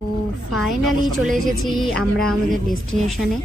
তো ফাইনালি চলে এসেছি আমরা আমাদের ডেস্টিনেশনে।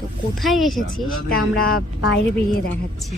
তো কোথায় এসেছি সেটা আমরা বাইরে বেরিয়ে দেখাচ্ছি।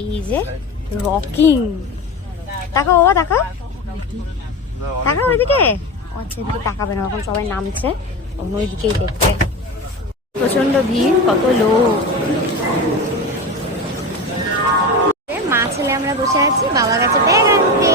এই যে রকিং, তাকাও বাবা, তাকাও তাকাও ওইদিকে। আচ্ছা, এদিকে তাকাবে না, এখন সবাই নামছে, ওইদিকেই দেখতে। প্রচন্ড ভিড়, কত লোক। মা ছেলে আমরা বসে আছি, বাবা গেছে ব্যাগ আনতে।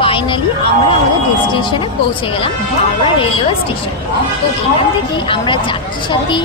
ফাইনালি আমরা আমাদের ডেস্টিনেশনে পৌঁছে গেলাম, হাওড়া রেলওয়ে স্টেশন। তো এখান থেকেই আমরা যাত্রী সাথী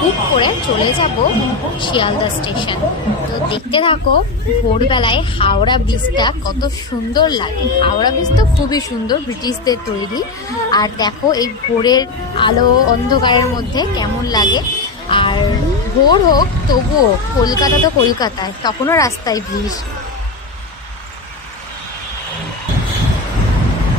বুক করে চলে যাব শিয়ালদা স্টেশন। তো দেখতে থাকো, ভোরবেলায় হাওড়া ব্রিজটা কত সুন্দর লাগে। হাওড়া ব্রিজ তো খুবই সুন্দর, ব্রিটিশদের তৈরি। আর দেখো এই ভোরের আলো অন্ধকারের মধ্যে কেমন লাগে। আর ভোর হোক তবুও কলকাতা তো কলকাতায়, তখনও রাস্তায় ভিড়।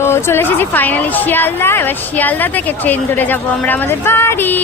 তো চলে এসেছি ফাইনালি শিয়ালদা। এবার শিয়ালদা থেকে ট্রেন ধরে যাব আমরা আমাদের বাড়ি।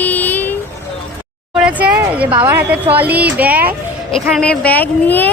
করেছে যে বাবার হাতে ট্রলি ব্যাগ, এখানে ব্যাগ নিয়ে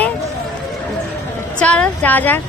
চল যা যাক।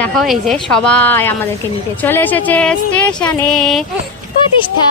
দেখো এই যে সবাই আমাদেরকে নিতে চলে এসেছে স্টেশনে। প্রতিষ্ঠা